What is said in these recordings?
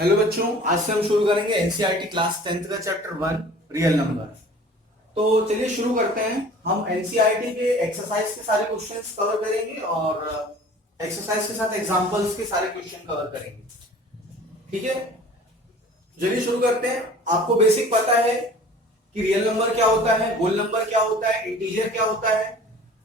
Hello बच्चों, आज से हम शुरू करेंगे एनसीईआरटी क्लास 10th का चैप्टर 1 रियल नंबर। तो चलिए शुरू करते हैं। हम एनसीईआरटी के एक्सरसाइज के सारे क्वेश्चंस कवर करेंगे और एक्सरसाइज के साथ एग्जांपल्स के सारे क्वेश्चन कवर करेंगे। ठीक है, चलिए शुरू करते हैं। आपको बेसिक पता है कि रियल नंबर क्या होता है, होल नंबर क्या होता है, इंटीजर क्या होता है।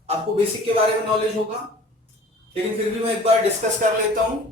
आपको बेसिक के बारे में नॉलेज होगा, लेकिन फिर भी मैं एक बार डिस्कस कर लेता हूं।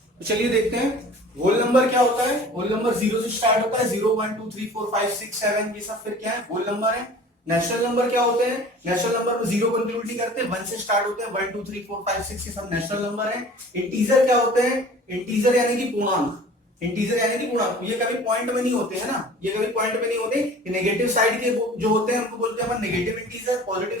तो चलिए देखते हैं होल नंबर क्या होता है। होल नंबर 0 से स्टार्ट होता है, 0 1 2 3 4 5 6 7, ये सब फिर क्या है, होल नंबर है। नेचुरल नंबर क्या होते हैं, नेचुरल नंबर में 0 को इंक्लूड नहीं करते, 1 से स्टार्ट होते हैं, 1 2 3 4 5 6, ये सब नेचुरल नंबर है। इंटीजर क्या होते हैं, इंटीजर यानी कि पूर्णांक। इंटीजर यानी कि पूर्णांक, ये कभी पॉइंट में नहीं होते हैं ना, ये कभी पॉइंट में नहीं होते। नेगेटिव साइड के जो होते हैं उनको बोलते हैं हम नेगेटिव इंटीजर, पॉजिटिव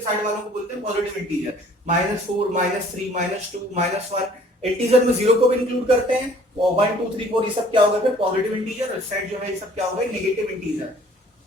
साइड वालों को बोलते हैं पॉजिटिव इंटीजर। -4 -3 -2 -1, इंटीजर में 0 को भी इंक्लूड करते हैं, और 1 2 3 4 ये सब क्या होगा फिर पॉजिटिव इंटीजर, साइड जो है ये सब क्या होगा नेगेटिव इंटीजर।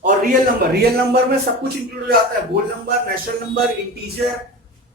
और रियल नंबर, रियल नंबर में सब कुछ इंक्लूड हो जाता है, whole number, natural number, integer,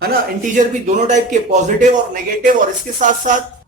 है ना। इंटीजर भी दोनों टाइप के, पॉजिटिव और नेगेटिव, और इसके साथ साथ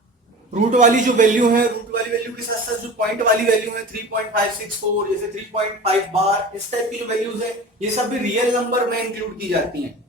रूट वाली जो वैल्यू है, रूट वाली वैल्यू के साथ साथ जो पॉइंट वाली वैल्यू है 3.564, जैसे 3.5 बार, इस टाइप की जो वैल्यूज है ये सब भी रियल नंबर में इंक्लूड की जाती हैं।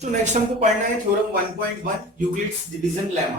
तो नेक्स्ट हमको पढ़ना है थ्योरम 1.1 यूक्लिड्स डिवीजन लेमा।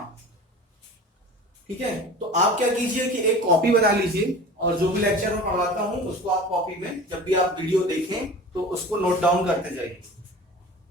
ठीक है, तो आप क्या कीजिए कि एक कॉपी बना लीजिए, और जो भी लेक्चर में पढ़ाता हूं उसको आप कॉपी में जब भी आप वीडियो देखें तो उसको नोट डाउन करते जाइए।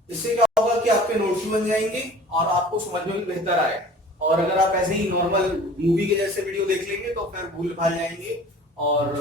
इससे क्या होगा कि आपके नोट्स बन जाएंगे और आपको समझ में भी बेहतर आएगा। और अगर आप ऐसे ही नॉर्मल मूवी के जैसे वीडियो देख लेंगे तो फिर भूल भाल जाएंगे और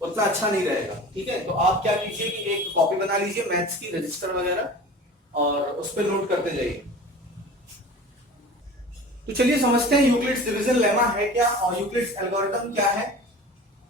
उतना अच्छा नहीं रहेगा। ठीक है, तो आप क्या कीजिए कि एक कॉपी बना लीजिए मैथ्स की, रजिस्टर वगैरह, और उस पर नोट करते जाइए। तो चलिए समझते हैं यूक्लिड्स डिवीजन लेमा है क्या और यूक्लिड्स एल्गोरिथम क्या है।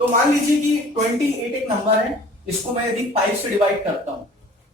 तो मान लीजिए कि 28 एक नंबर है, इसको मैं यदि 5 से डिवाइड करता हूं,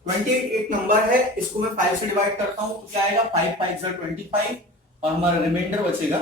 28 एक नंबर है, इसको मैं 5 से डिवाइड करता हूं तो क्या आएगा, 5 5 25, और हमारा रिमाइंडर बचेगा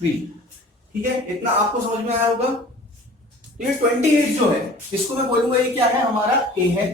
3। ठीक है, इतना आपको समझ में आया होगा। ये 28 जो है इसको मैं बोलूंगा ये क्या है, हमारा ए है।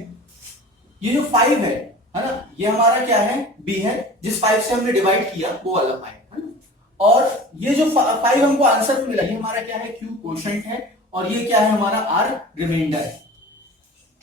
ये जो 5 है ना, ये हमारा क्या है, बी है। जिस 5 से हमने डिवाइड किया वो वाला 5 है ना। और ये जो 5 हमको आंसर में मिला, ये हमारा क्या है, क्यू क्वोशंट है, और ये क्या है हमारा आर रिमाइंडर है।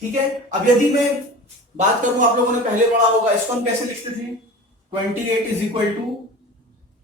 ठीक है, अब यदि मैं बात करूं, आप लोगों ने पहले पढ़ा होगा, इसको हम कैसे लिखते थे, 28 is equal to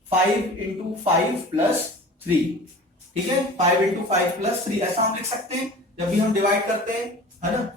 5 into 5 plus 3। ठीक है, 5 इंटू 5 प्लस 3, ऐसा हम लिख सकते हैं जब भी हम डिवाइड करते हैं, है ना।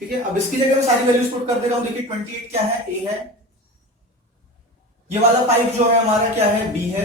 ठीक है, अब इसकी जगह मैं सारी वैल्यूज पुट कर दे रहा हूं। देखिए 28 क्या है, ए है। ये वाला 5 जो है हमारा क्या है, बी है।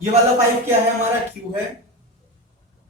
ये वाला 5 क्या है, हमारा क्यू है।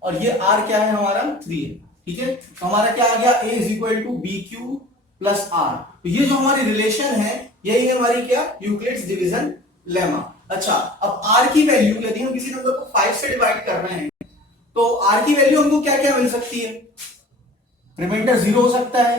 और ये आर क्या है, हमारा 3 है। ठीक है, तो हमारा क्या आ गया, A is equal to B Q plus are. तो ये जो हमारी रिलेशन है यही है हमारी क्या, यूक्लिड्स डिवीजन लेमा। अच्छा, अब आर की वैल्यू यदि हम किसी नंबर को 5 से डिवाइड कर रहे हैं तो आर की वैल्यू हमको क्या क्या मिल सकती है, रिमाइंडर 0 हो सकता है,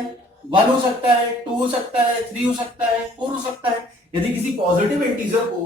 1 हो सकता है, 2 हो सकता है, 3 हो सकता है, 4 हो सकता है। यदि किसी पॉजिटिव इंटीजर को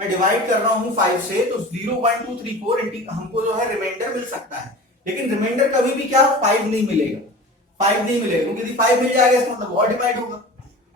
मैं डिवाइड कर रहा हूं 5 से तो 0 1 2 3 4 हमको जो है रिमाइंडर मिल सकता है। लेकिन रिमाइंडर कभी भी क्या 5 नहीं मिलेगा, 5 नहीं मिलेगा, क्योंकि यदि 5 मिल जाएगा इसका मतलब और डिवाइड होगा,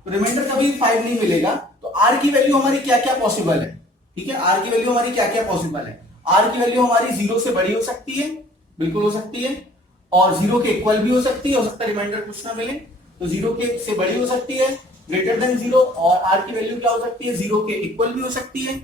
तो रिमाइंडर कभी 5 नहीं मिलेगा। तो आर की वैल्यू हमारी क्या क्या पॉसिबल है। ठीक है, आर की वैल्यू हमारी क्या क्या पॉसिबल है, आर की वैल्यू हमारी 0 से बड़ी हो सकती है, बिल्कुल हो सकती है, और 0 के इक्वल भी हो सकती है, हो सकता है रिमाइंडर कुछ ना मिले, तो 0 के से बड़ी हो सकती है, ग्रेटर देन 0, और आर की वैल्यू क्या हो सकती है, 0 के इक्वल भी हो सकती है,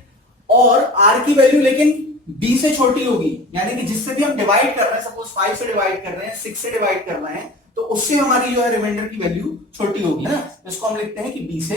और आर की वैल्यू लेकिन बी से छोटी होगी, यानी कि जिससे भी हम डिवाइड कर रहे हैं, सपोज 5 से डिवाइड कर रहे हैं, 6 से डिवाइड कर रहे हैं, तो उससे हमारी जो है रिमाइंडर की वैल्यू छोटी होगी, है ना। इसको हम लिखते हैं कि बी से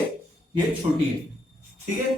ये छोटी है। ठीक है,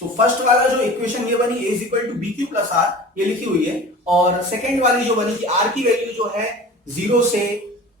तो फर्स्ट वाला जो इक्वेशन ये बनी, a is equal to B Q plus r, ये लिखी हुई है। और सेकेंड वाली जो बनी कि आर की वैल्यू जो है 0 से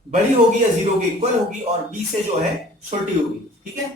बड़ी होगी या 0 के इक्वल होगी, और b से जो है छोटी होगी। ठीक है,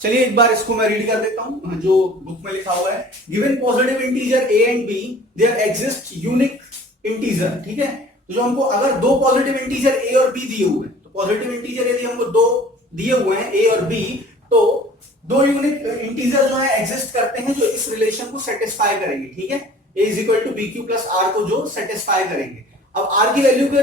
चलिए एक बार इसको मैं रीड कर देता हूं जो बुक में लिखा हुआ है। Given positive integer a and b, there exist unique integer. ठीक है, तो जो हमको अगर दो पॉजिटिव इंटीजर a और b दिए हुए हैं, तो पॉजिटिव इंटीजर यदि हमको दो दिए हुए हैं a और b, तो दो यूनिक इंटीजर जो है एग्जिस्ट करते हैं जो इस रिलेशन को सेटिस्फाई करेंगे। ठीक है, a is equal to B Q plus r को जो सेटिस्फाई करेंगे। अब आर की वैल्यू के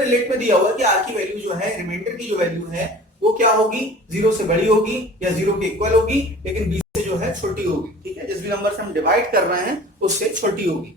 रिलेट में दिया हुआ है कि आर की वैल्यू जो है, रिमाइंडर की जो वैल्यू है वो क्या होगी, 0 से बड़ी होगी या 0 के इक्वल होगी, लेकिन 20 से जो है छोटी होगी। ठीक है, जिस भी नंबर से हम डिवाइड कर रहे हैं उससे छोटी होगी।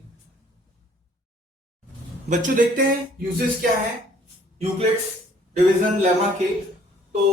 बच्चों देखते हैं यूजेस क्या है यूक्लिड्स डिवीजन लेमा के। तो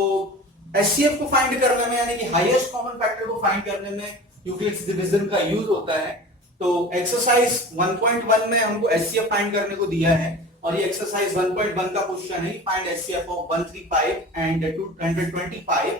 एचसीएफ को फाइंड करने में, यानी कि हाईएस्ट कॉमन फैक्टर को फाइंड करने में यूक्लिड्स डिवीजन का यूज होता है। तो एक्सरसाइज 1.1 में हमको एचसीएफ फाइंड करने को दिया है, और ये एक्सरसाइज 1.1 का क्वेश्चन है, find HCF of 135 and 225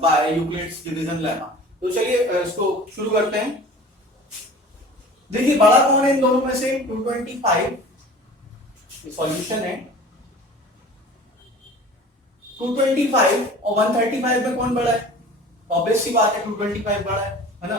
by Euclid's division lemma. तो चलिए इसको शुरू करते हैं। देखिए बड़ा कौन है इन दोनों में से, 225 सॉल्यूशन है। 225 और 135 में कौन बड़ा है, ऑब्वियस सी बात है 225 बड़ा है ना।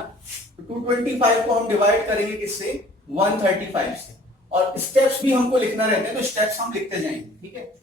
तो 225 को हम डिवाइड करेंगे किससे, 135 से, और स्टेप्स भी हमको लिखना रहते हैं, तो स्टेप्स हम लिखते जाएंगे। ठीक है,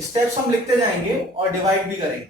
स्टेप्स हम लिखते जाएंगे और डिवाइड भी करेंगे।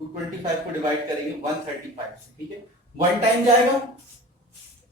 225 को डिवाइड करेंगे 135 से। ठीक है, वन टाइम जाएगा,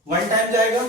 वन टाइम जाएगा।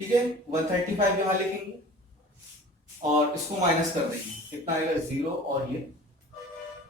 ठीक है, 135 यहां लिखेंगे और इसको माइनस कर देंगे, कितना आएगा 0 और ये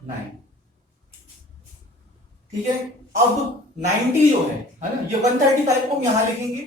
9। ठीक है, अब 90 जो है ना, ये 135 को हम यहां लिखेंगे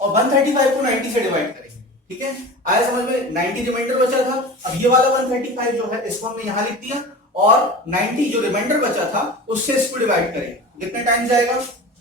और 135 को 90 से डिवाइड करेंगे। ठीक है, आया समझ में, 90 रिमाइंडर बचा था, अब ये वाला 135 जो है इसको हमने यहां लिख दिया, और 90 जो रिमाइंडर बचा था उससे इसको डिवाइड करेंगे। कितने टाइम जाएगा,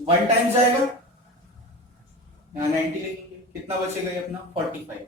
1 टाइम जाएगा, यहां 90 लिखेंगे, कितना बचेगा ये अपना 45।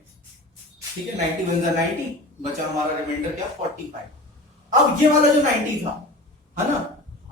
ठीक है, 90 बन जा 90, बचा हमारा रिमाइंडर क्या 45। अब ये वाला जो 90 था है ना,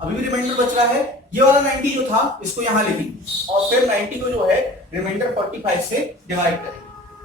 अभी भी रिमाइंडर बच रहा है, ये वाला 90 जो था इसको यहां लिखेंगे और फिर 90 को जो है रिमाइंडर 45 से डिवाइड करेंगे।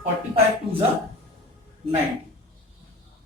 45 टू जा 90।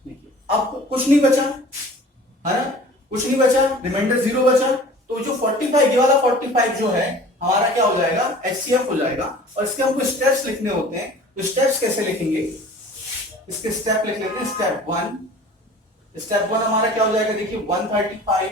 देखिए अब कुछ नहीं बचा है ना, कुछ नहीं बचा, रिमाइंडर 0 बचा। तो जो 45, ये वाला 45 जो है हमारा क्या हो जाएगा, एचसीएफ हो जाएगा। और इसके हमको स्टेप्स लिखने होते हैं, तो स्टेप्स कैसे लिखेंगे, इसके स्टेप लिख लेते हैं। स्टेप 1, स्टेप 1 हमारा क्या हो जाएगा, देखिए 135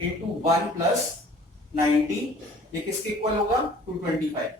इंटू 1 प्लस 90, ये किसके इक्वल होगा, 225।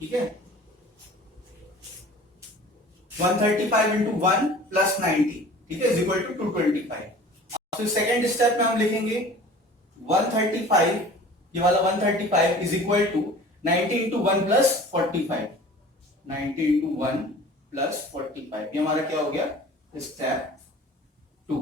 ठीक है, 135 इंटू 1 प्लस 90, ठीक है, इज इक्वल टू 225। तो सेकेंड स्टेप में हम लिखेंगे 135, ये वाला 135 is equal to 90 into 1 plus 45, 90 into 1 plus 45, ये हमारा क्या हो गया स्टेप 2।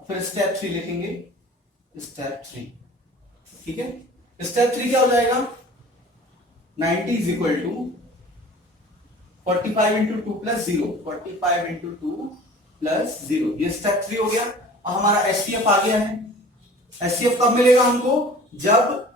फिर स्टेप 3 लिखेंगे, स्टेप 3। ठीक है, स्टेप 3 क्या हो जाएगा, 90 is equal to 45 into 2 plus 0, 45 into 2 plus 0, ये स्टेप 3 हो गया। अब हमारा एचसीएफ आ गया है। एचसीएफ कब मिलेगा हमको, जब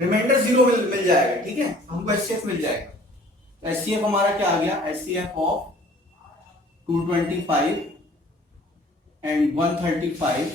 रिमाइंडर 0 मिल जाएगा। ठीक है, हमको एचसीएफ मिल जाएगा। एचसीएफ हमारा क्या आ गया, HCF of 225 and 135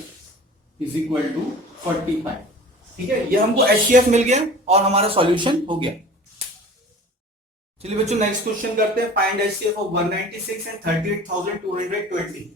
is equal to 45। ठीक है, ये हमको एचसीएफ मिल गया और हमारा सॉल्यूशन हो गया। चलिए बच्चों नेक्स्ट क्वेश्चन करते हैं, फाइंड एचसीएफ ऑफ 196 एंड 38,220।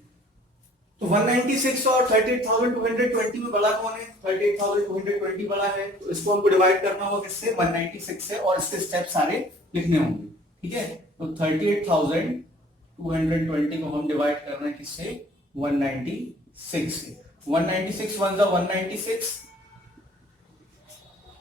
तो 196 और 38,220 में बड़ा कौन है, 38,220 बड़ा है, तो इसको हमको डिवाइड करना होगा किससे, 196 से, और इसके स्टेप सारे लिखने होंगे। ठीक है, तो 38,220 को हम डिवाइड कर रहे हैं किससे, 196 से। 196 वन जा 196।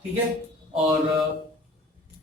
ठीक है, और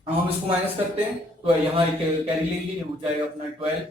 हम इसको माइनस करते हैं, तो यहाँ कैरी लेंगे, ये हो जाएगा अपना 12,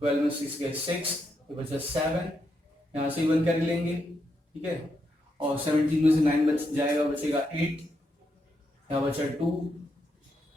12 में 6 गए 6, ये बचा 7, यहाँ से 1 कैरी लेंगे। ठीक है, और 17 में से 9 बच जाएगा, बचेगा 8, यहाँ बचा 2,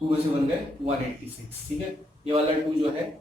2 में से 1 गए 186। ठीक है, ये वाला 2 जो है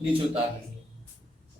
नीचे उतार लेंगे।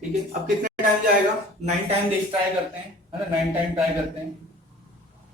ठीक है, अब कितने टाइम जाएगा, 9 टाइम देख ट्राई करते हैं, है ना, 9 टाइम ट्राई करते हैं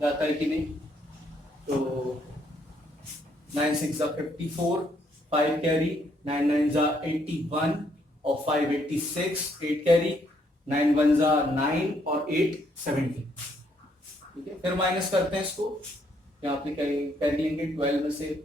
जाता है कि नहीं। तो 9 6 जा 54, 5 कैरी, 9 9 जा 81 और 5 86, 8 कैरी, 9 1 जा 9 और 8 17। ठीक है, फिर माइनस करते हैं इसको, यहाँ पे कैरी लेंगे, 12 में से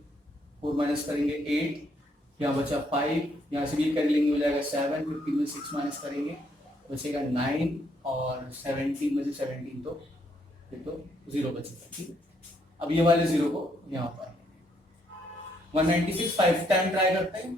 4 माइनस करेंगे 8, यहाँ बचा 5, यहाँ से भी कैरी लेंगे, हो जाएगा 7, 15 में 6 माइनस करेंगे, बचेगा 9, और 17 में से 17 तो ये तो 0 बचेगा। ठीक है, अब ये वाले 0 को यहाँ पर 196 5 टाइम ट्राई करते हैं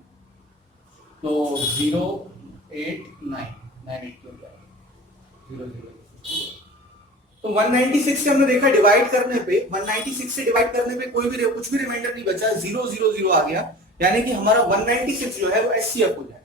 तो 0 8 9 9 8 हो जाएगा 0 0। तो 196 से हमने देखा डिवाइड करने पे 196 से डिवाइड करने पे कोई भी कुछ भी रिमाइंडर नहीं बचा 0 0 0 आ गया, यानी कि हमारा 196 जो है वो एचसीएफ हो जाएगा।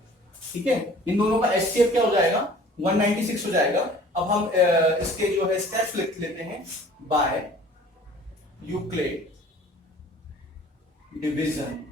ठीक है, इन दोनों का एचसीएफ क्या हो जाएगा 196 हो जाएगा। अब हम इसके जो है स्टेप्स लिख लेते हैं by Euclid division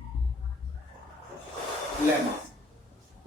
lemma.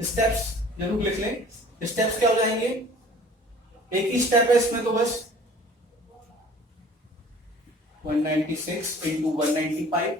Steps जरूर लिख लें। स्टेप्स क्या हो जाएंगे, एक ही स्टेप है इसमें तो बस 196 इंटू 195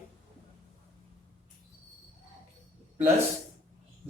प्लस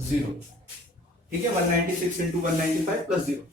0। ठीक है, 196 इंटू 195 प्लस 0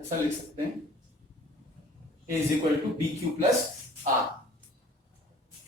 ऐसा लिख सकते हैं। A is equal to B Q plus r.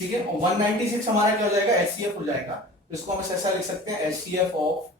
ठीक है, और 196 हमारा क्या हो जाएगा एचसीएफ हो जाएगा। इसको हम ऐसा लिख सकते हैं HCF of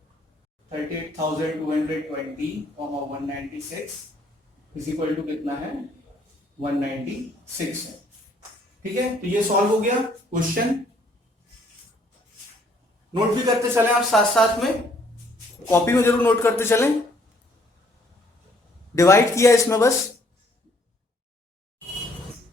38,220 196 is equal to कितना है 196 है। ठीक है, तो ये सॉल्व हो गया क्वेश्चन। नोट भी करते चलें आप साथ साथ में, कॉपी में जरूर नोट करते चलें। डिवाइड किया इसमें बस।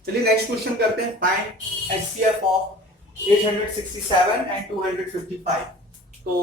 चलिए नेक्स्ट क्वेश्चन करते हैं। Find HCF of 867 and 255। तो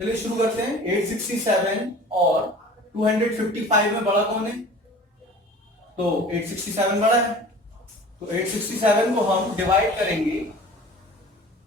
चलिए शुरू करते हैं। 867 और 255 में बड़ा कौन है, तो 867 बड़ा है, तो 867 को हम डिवाइड करेंगे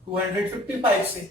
255 से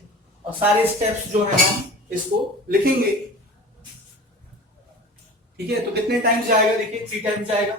और सारे स्टेप्स जो है हम इसको लिखेंगे। ठीक है, तो कितने टाइम्स जाएगा देखिए 3 टाइम्स जाएगा।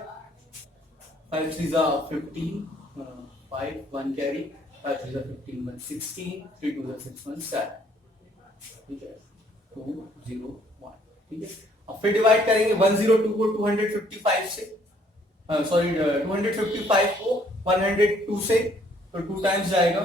5 3 जा 15 5 1 कैरी 5 3 जा 15 1 16 3 2 जा 6 1 7। ठीक है 2 0 1। ठीक है, अब फिर डिवाइड करेंगे 102 को 255 से, सॉरी 255 को 102 से, तो 2 टाइम्स जाएगा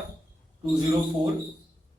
204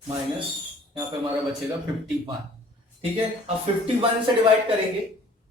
माइनस यहाँ पे हमारा बचेगा 51। ठीक है, अब 51 से डिवाइड करेंगे।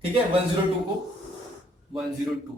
ठीक है, 102 को 102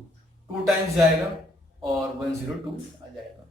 2 टाइम्स जाएगा और 102 आ जाएगा।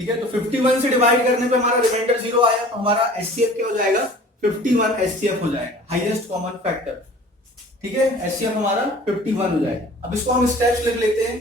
ठीक है, तो 51 से डिवाइड करने पे हमारा रिमाइंडर 0 आया, तो हमारा एचसीएफ क्या हो जाएगा 51 एचसीएफ हो जाएगा, हाईएस्ट कॉमन फैक्टर। ठीक है, एचसीएफ हमारा 51 हो जाएगा। अब इसको हम स्टेप्स लिख लेते हैं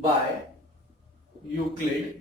by Euclid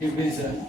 division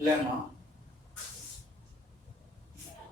lemma.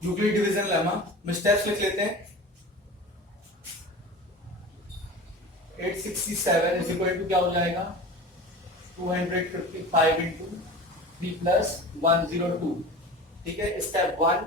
Euclid division lemma में स्टेप्स लिख लेते हैं। 867 इज इक्वल टू क्या हो जाएगा 255 इंटू 3 प्लस 102। ठीक है, स्टेप 1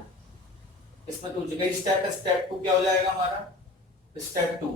इसमें तो जगह स्टेप है, स्टेप 2 क्या हो जाएगा हमारा स्टेप 2।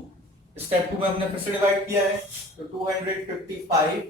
स्टेप 2 में हमने फिर से डिवाइड किया है, तो 255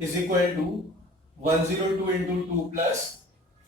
is equal to 102 into 2 plus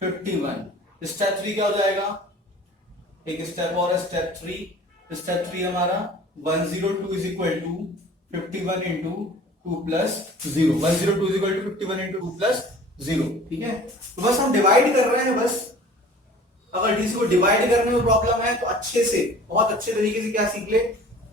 51। Step 3 क्या हो जाएगा, एक स्टेप और स्टेप 3। स्टेप 3 हमारा 102 is equal to 51 into 2 plus 0। 102 is equal to 51 into 2 plus 0। ठीक है, तो बस हम डिवाइड कर रहे हैं बस। अगर किसी को डिवाइड करने में प्रॉब्लम है तो अच्छे से, बहुत अच्छे तरीके से क्या सीख ले,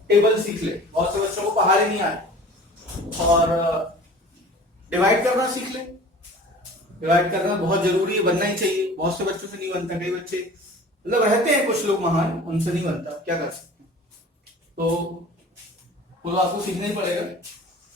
टेबल सीख ले। बहुत से बच्चों को पहाड़े नहीं आए और डिवाइड करना सीख ले। डिवाइड करना बहुत जरूरी है, बनना ही चाहिए। बहुत से बच्चों से नहीं बनता, कई बच्चे मतलब रहते हैं कुछ लोग महान, उनसे नहीं बनता, क्या कर सकते हैं। तो वो तो आपको सीखना ही पड़ेगा।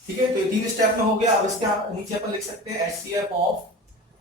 ठीक है, तो 3 स्टेप में हो गया। अब इसके नीचे अपन लिख सकते हैं HCF of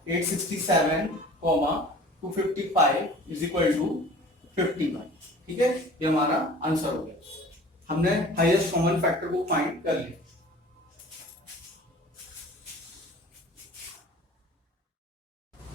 867 255 is equal to 51। ठीक है, ये हमारा आंसर हो गया। हमने हाईएस्ट कॉमन फैक्टर को फाइंड कर लिया।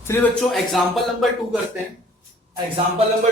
चलिए बच्चों एग्जांपल नंबर 2 करते हैं। एग्जांपल नंबर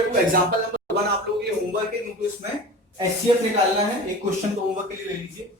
1 आप लोगों के लिए होमवर्क है, क्योंकि इसमें एचसीएफ निकालना है। एक क्वेश्चन तो होमवर्क के लिए ले लीजिए।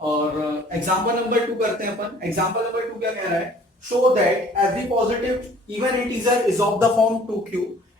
और एग्जांपल नंबर 2 करते हैं अपन। एग्जांपल नंबर 2 क्या कह रहा है, show that every positive even integer is of the form 2q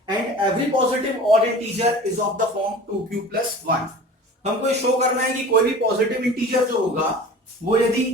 and every positive odd integer is of the form 2q plus 1। हमको ये शो करना है कि कोई भी पॉजिटिव इंटीजर जो होगा वो यदि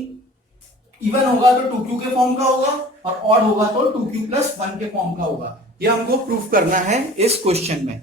इवन होगा तो 2q के फॉर्म का होगा और ऑड होगा तो 2q प्लस 1 के फॉर्म का होगा। ये हमको प्रूफ करना है इस क्वेश्चन में।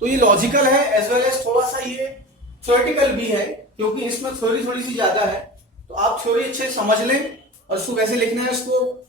तो ये लॉजिकल है एज वेल एज थोड़ा सा ये थ्योरेटिकल भी है, क्योंकि इसमें थ्योरी थोड़ी सी ज्यादा है। तो आप थ्योरी अच्छे से समझ लें और उसको कैसे लिखना है, उसको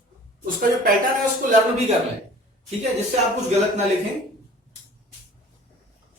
उसका जो पैटर्न है उसको लर्न भी कर लें, ठीक है, जिससे आप कुछ गलत ना लिखें।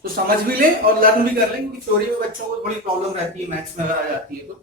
तो समझ भी लें और लर्न भी कर लें, क्योंकि थ्योरी में बच्चों को थोड़ी प्रॉब्लम रहती है, मैथ्स में अगर आ जाती है तो,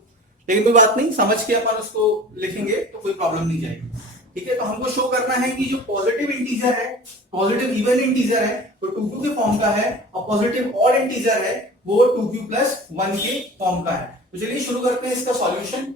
लेकिन कोई बात नहीं, समझ के अपन उसको लिखेंगे तो कोई प्रॉब्लम नहीं जाएगी, ठीक है। तो हमको शो करना है कि जो पॉजिटिव इंटीजर है, पॉजिटिव इवन इंटीजर है, वो 2q के फॉर्म का है, और पॉजिटिव ऑड इंटीजर है वो 2q प्लस 1 के फॉर्म का है। तो चलिए शुरू करते हैं इसका सॉल्यूशन।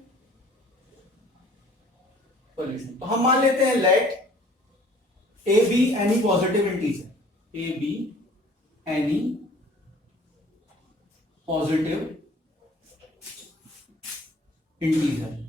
तो हम मान लेते हैं let A B any positive integer, A B any positive integer.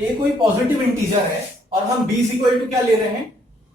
A कोई पॉजिटिव इंटीजर है और हम b इक्वल टू क्या ले रहे हैं,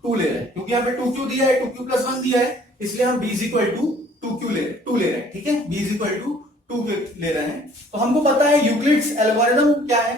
2 ले रहे हैं, क्योंकि यहाँ पे 2q दिया है, 2q प्लस 1 दिया है, इसलिए हम b इक्वल टू 2q ले रहे हैं, ठीक है, b इक्वल टू 2 ले रहे हैं। तो हमको पता है यूक्लिड्स एल्गोरिथम क्या है,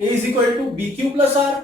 a equal to B Q plus r,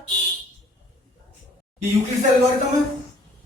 ये यूक्लिड्स एल्गोरिथम है,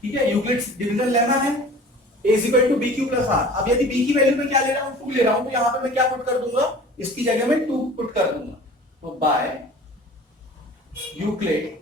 ठीक है, यूक्लिड्स डिवीजन लेना है, a equal to B Q plus r. अब यदि b की वैल्यू में क्या ले रहा हूं, 2 ले रहा हूं, तो यहां पे मैं क्या पुट कर दूंगा, इसकी जगह में 2 पुट कर दूंगा। तो by Euclid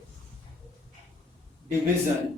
division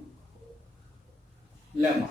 lemma,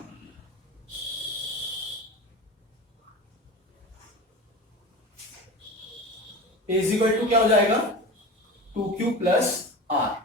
a equal to क्या हो जाएगा, 2q प्लस आर,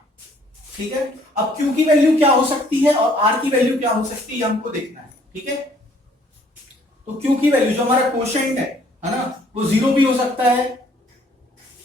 ठीक है। अब q की वैल्यू क्या हो सकती है और r की वैल्यू क्या हो सकती है हमको देखना है, ठीक है। तो q की वैल्यू जो हमारा कोशेंट है ना, वो 0 भी हो सकता है,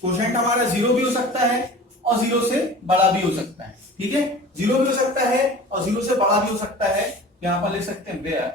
कोशेंट हमारा 0 भी हो सकता है और 0 से बड़ा भी हो सकता है, ठीक है, 0 भी हो सकता है और 0 से बड़ा भी हो सकता है। यहां पर लिख सकते हैं वेयर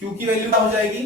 q की वैल्यू क्या हो जाएगी,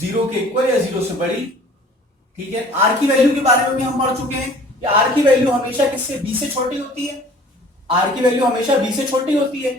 0 के इक्वल या 0 से बड़ी, ठीक है। r की वैल्यू के बारे में भी हम पढ़ चुके हैं कि r की वैल्यू हमेशा किससे, b से छोटी होती है, r की वैल्यू हमेशा b से छोटी होती है।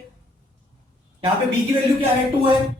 यहां पे b की वैल्यू क्या है, 2 है,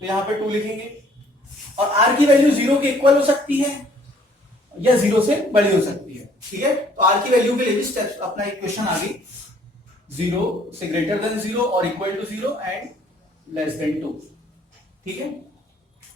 तो यहां पे 2 लिखेंगे। और r की वैल्यू 0 के इक्वल हो सकती है या 0 से बड़ी हो सकती है, ठीक है। तो r की वैल्यू के लिए भी स्टेप्स अपना इक्वेशन आ गई, 0 से ग्रेटर देन 0 और equal to 0 and less than 2, ठीक है।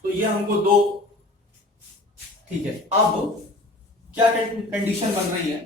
तो ये हमको दो, ठीक है। अब क्या कंडीशन बन रही है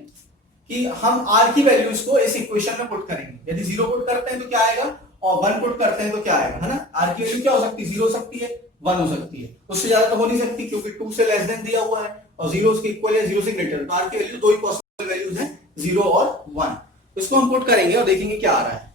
कि हम r की वैल्यूज को इस इक्वेशन में पुट करेंगे। यदि 0 पुट करते हैं तो क्या आएगा और 1 पुट करते हैं तो क्या आएगा, है ना। r की वैल्यू क्या हो सकती है, 0 हो सकती है, 1 हो सकती है, उससे ज्यादा तो हो नहीं सकती, क्योंकि 2 से लेस देन दिया हुआ है और 0 उसके इक्वल है 0 से ग्रेटर। तो r की वैल्यू दो ही पॉसिबल वैल्यूज हैं, 0 और 1। तो इसको हम पुट करेंगे और देखेंगे क्या आ रहा है,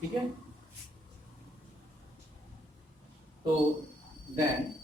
ठीक है। तो then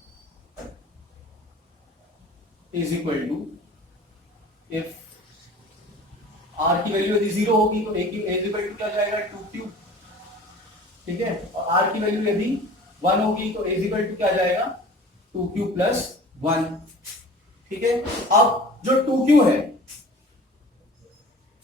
is equal to, if r की वैल्यू यदि 0 होगी तो a इज इक्वल टू क्या हो जाएगा, 2q, ठीक है। और r की वैल्यू यदि 1 होगी तो a इज इक्वल टू क्या आ जाएगा, 2q प्लस 1, ठीक है। अब जो 2q है,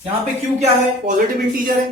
यहां पे q क्या है, पॉजिटिव इंटीजर है,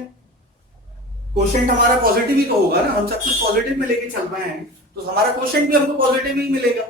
कोशेंट हमारा पॉजिटिव ही तो होगा ना, हम सब कुछ पॉजिटिव में लेके चल रहे हैं, तो हमारा कोशेंट भी हमको पॉजिटिव ही मिलेगा,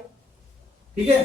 ठीक है।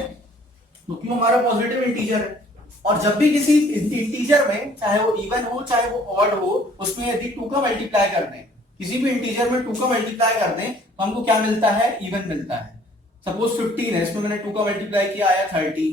तो q हमारा पॉजिटिव इंटीजर है, और जब भी किसी इंटीजर में, चाहे वो इवन हो चाहे वो ऑड हो, उसमें यदि 2 का मल्टीप्लाई कर दें, किसी भी इंटीजर में 2 का मल्टीप्लाई कर दें तो हमको क्या मिलता है, इवन मिलता है। सपोज 15 है, इसमें मैंने 2 का मल्टीप्लाई किया, आया 30,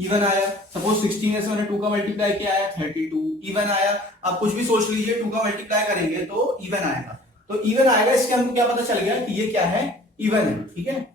इवन आया। सपोज 16 है, इसमें मैंने 2 का मल्टीप्लाई किया, आया 32, इवन आया। आप कुछ भी सोच लीजिए, 2 का मल्टीप्लाई करेंगे तो इवन आएगा, तो इवन आएगा। इसके हमको क्या पता चल गया कि ये क्या है, इवन है, ठीक है।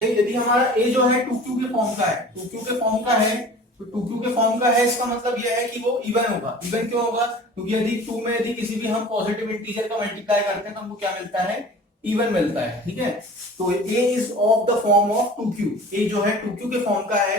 यदि हमारा a जो है 2q के फॉर्म का है, 2q के फॉर्म का है, तो 2q के फॉर्म का है, इसका मतलब यह है कि वो इवन होगा। इवन क्यों होगा, क्योंकि यदि 2 में यदि किसी भी हम पॉजिटिव इंटीजर का मल्टीप्लाई करते हैं तो हमको क्या मिलता है, इवन मिलता है, ठीक है। तो a is of the form of 2q, a जो है 2q के फॉर्म का है,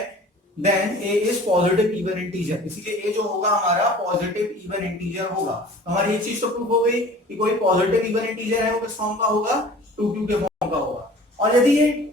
then a is positive even integer, इसीलिए a जो होगा हमारा पॉजिटिव इवन इंटीजर होगा। तो हमारी ये चीज तो प्रूफ हो गई कि कोई पॉजिटिव इवन इंटीजर है वो किस फॉर्म का होगा, 2q के फॉर्म का होगा। और यदि ये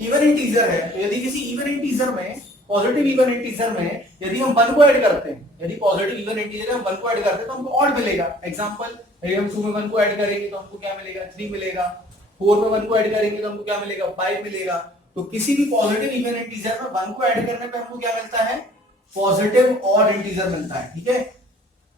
इवन इंटीजर है, तो यदि किसी इवन इंटीजर में, पॉजिटिव इवन इंटीजर में यदि हम 1 को ऐड करते हैं, यदि पॉजिटिव इवन इंटीजर है हम 1 को ऐड करते हैं तो हमको ऑड मिलेगा। एग्जांपल, यदि हम 2 में 1 को ऐड करेंगे तो हमको क्या मिलेगा, 3 मिलेगा। 4 में 1 को ऐड करेंगे तो हमको क्या मिलेगा, 5 मिलेगा। तो किसी भी पॉजिटिव इवन इंटीजर में 1 को ऐड करने पे हमको क्या मिलता है, पॉजिटिव ऑड इंटीजर मिलता है, ठीक है।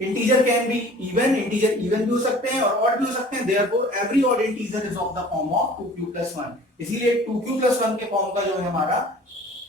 Integer can be even, integer even भी हो सकते हैं और ऑड भी हो सकते हैं, therefore every odd integer is of the form of 2q + 1, इसीलिए 2q + 1 के फॉर्म का जो है हमारा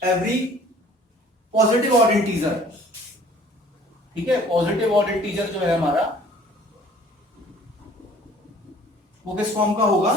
एवरी पॉजिटिव ऑड इंटीजर, ठीक है, पॉजिटिव ऑड इंटीजर जो है हमारा वो किस फॉर्म का होगा,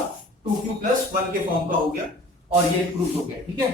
2q + 1 के फॉर्म का हो गया, और ये प्रूफ हो गया, ठीक है।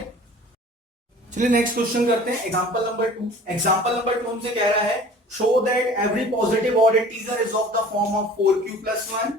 चलिए नेक्स्ट क्वेश्चन करते हैं, एग्जांपल नंबर 2। एग्जांपल नंबर 2 हमसे कह रहा है show that every positive odd integer is of the form of 4q + 1,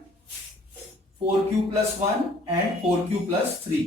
4q + 1 and 4q + 3।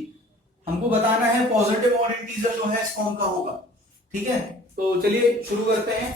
हमको बताना है पॉजिटिव ऑड इंटीजर जो है इस फॉर्म का होगा, ठीक है। तो चलिए शुरू करते हैं।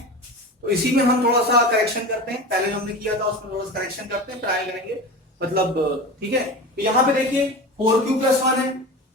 तो इसी में हम थोड़ा सा करेक्शन करते हैं, पहले जो हमने किया था उसमें थोड़ा सा करेक्शन करते हैं, ट्राई करेंगे, मतलब ठीक है। तो यहाँ पे देखिए 4q + 1 है,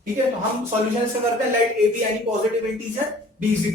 ठीक है। तो हम सॉल्यूशन से करते हैं, let a be any positive integer, b =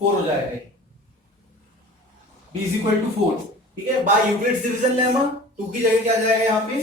4 हो जाएगा, b = 4, ठीक है। बाय यूक्लिड्स डिवीजन लेमा 2 की जगह क्या आ जाएगा, यहाँ पे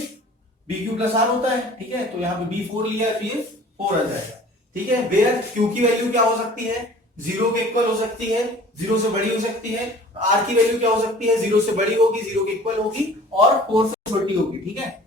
bq + r होता है, ठीक है। तो यहाँ पे b 4 लिया तो ये 4 आ जाएगा, ठीक है। वेयर q की वैल्यू क्या हो सकती है, 0 के इक्वल हो सकती है, 0 से बड़ी हो सकती है। r की वैल्यू क्या हो सकती है, 0 से बड़ी होगी, 0 के इक्वल होगी और 4 से छोटी होगी, ठीक है।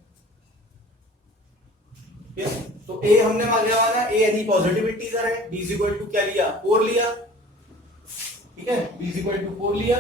तो a हमने माना a यानी पॉजिटिव इंटीजर है, b = क्या लिया, 4 लिया, ठीक है, b = 4 लिया,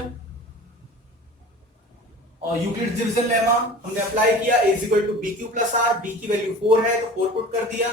और यूक्लिड्स डिवीजन लेमा हमने अप्लाई किया, a = bq + r, b की वैल्यू 4 है तो 4 पुट कर दिया,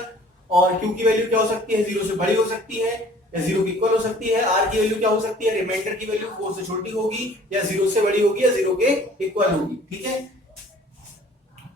और q की वैल्यू क्या हो सकती है, 0 से बड़ी हो सकती है या 0 के इक्वल हो सकती है। r की वैल्यू क्या हो सकती है, रिमाइंडर की वैल्यू 4 से छोटी होगी या 0 से बड़ी होगी या 0 के इक्वल होगी, ठीक है।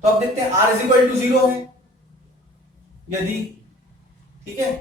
तो अब देखते हैं r = 0 है यदि, ठीक है,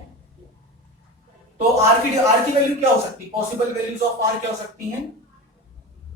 तो r की वैल्यू क्या हो सकती है, पॉसिबल वैल्यूज ऑफ r क्या हो सकती हैं,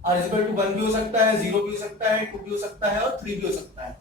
r = 1 भी हो सकता है, 0 भी हो सकता है, 2 भी हो सकता है और 3 भी हो सकता है,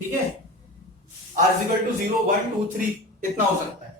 ठीक है। r = 0, 1, 2, 3 इतना हो सकता है।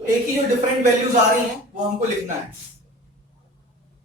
तो एक ही जो डिफरेंट वैल्यूज आ रही हैं वो हमको लिखना है,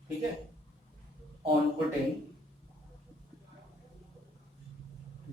ठीक है। On putting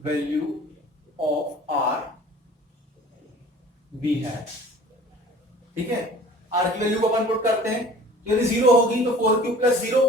value of r we have, ठीक है। r की वैल्यू को अपन पुट करते हैं, यदि 0 होगी तो 4q + 0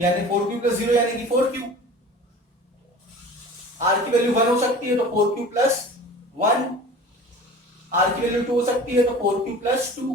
यानी 4q + 0 यानी कि 4q। r की वैल्यू 1 हो सकती है तो 4q + 1, r की वैल्यू 2 हो सकती है तो 4q + 2,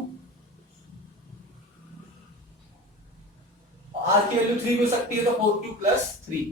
r की वैल्यू 3 हो सकती है तो 4q + 3,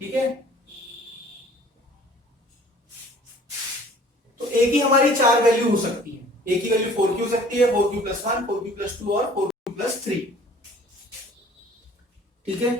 ठीक है। तो एक ही हमारी 4 वैल्यू हो सकती है, एक ही वैल्यू 4q हो सकती है, 4q + 1, 4q + 2 और 4q + 3, ठीक है।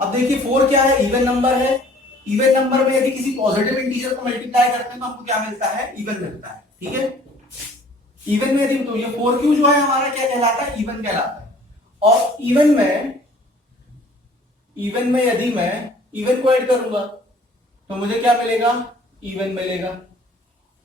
अब देखिए 4 क्या है, इवन नंबर है, इवन नंबर में यदि किसी पॉजिटिव इंटीजर को मल्टीप्लाई करते हैं तो हमको क्या मिलता है, इवन मिलता है, ठीक है। इवन में यदि तो ये 4q जो है हमारा क्या कहलाता है, इवन कहलाता है। और इवन में यदि मैं इवन को ऐड करूंगा तो मुझे क्या मिलेगा, इवन मिलेगा,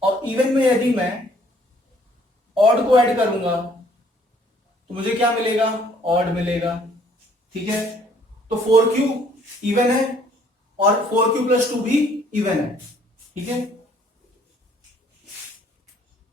और इवन में यदि मैं ऑड को ऐड करूंगा तो मुझे क्या मिलेगा, ऑड मिलेगा, ठीक है। तो 4q इवन है और 4q + 2 भी इवन है, ठीक है।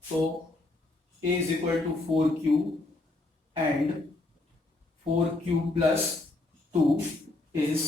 तो a = 4q and 4q + 2 is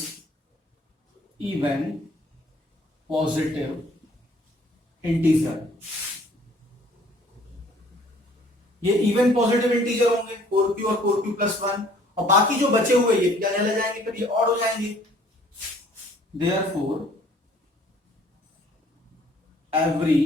even positive integer। ये इवन पॉजिटिव इंटीजर होंगे 4q और 4q + 1, और बाकी जो बचे हुए ये क्या चले जाएंगे, फिर ये ऑड हो जाएंगे। Therefore every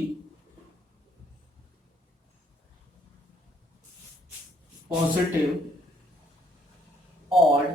positive odd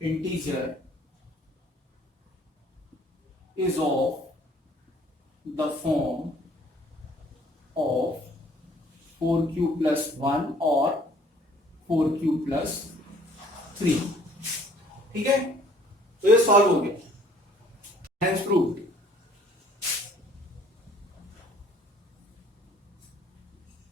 integer is of the form of 4q + 1 और 4q + 3, ठीक है। तो ये सॉल्व हो गया, हेंस प्रूव्ड।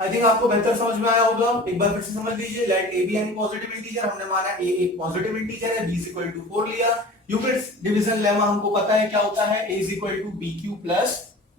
आई थिंक आपको बेहतर समझ में आया होगा। एक बार फिर से समझ लीजिए, let A be an positive integer, हमने माना ए एक पॉजिटिव इंटीजर है, b इज इक्वल टू 4 लिया। यूक्लिड्स डिवीजन लेमा हमको पता है क्या होता है, a is equal to B Q plus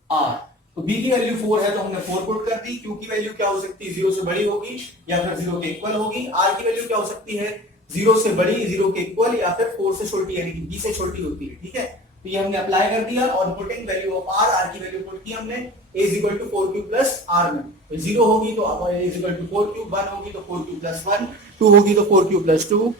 are. तो b की वैल्यू 4 है तो हमने 4 पुट कर दी, q की वैल्यू क्या हो सकती है, 0 से बड़ी होगी या फिर 0 के इक्वल होगी। r की वैल्यू क्या हो सकती है, 0 से बड़ी, 0 के इक्वल या फिर 4 से छोटी, यानी कि b से छोटी होती है। ठीक है, तो ये हमने अप्लाई कर दिया और पुटिंग वैल्यू ऑफ r की वैल्यू पुट की हमने a is equal to 4q plus r में। 0 होगी तो a is equal to 4q, 1 होगी तो 4q प्लस 1, 2 होगी तो 4q प्लस 2,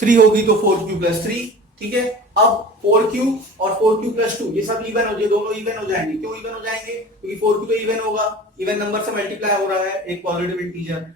3 होगी तो 4q प्लस 3। ठीक है, अब 4q और 4q प्लस 2 ये सब इवन हो, ये दोनों इवन हो जाएंगे। क्यों इवन हो जाएंगे, क्योंकि 4q तो इवन होगा, इवन नंबर से मल्टीप्लाई हो रहा है एक पॉजिटिव इंटीजर।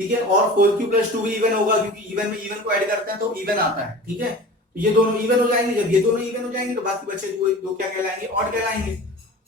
ठीक है, और 4q प्लस 2 भी इवन होगा, क्योंकि इवन में इवन को ऐड करते हैं तो इवन आता है। ठीक है, ये दोनों इवन हो जाएंगे। जब ये दोनों इवन हो जाएंगे तो बाकी बचे दो क्या कहलाएंगे, ऑड कहलाएंगे।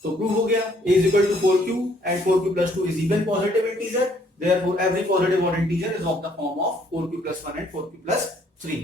तो प्रूव हो गया, a is equal to 4q and 4q plus 2 is even positive integer, therefore every positive odd integer is of the form of 4q plus 1 and 4q plus 3।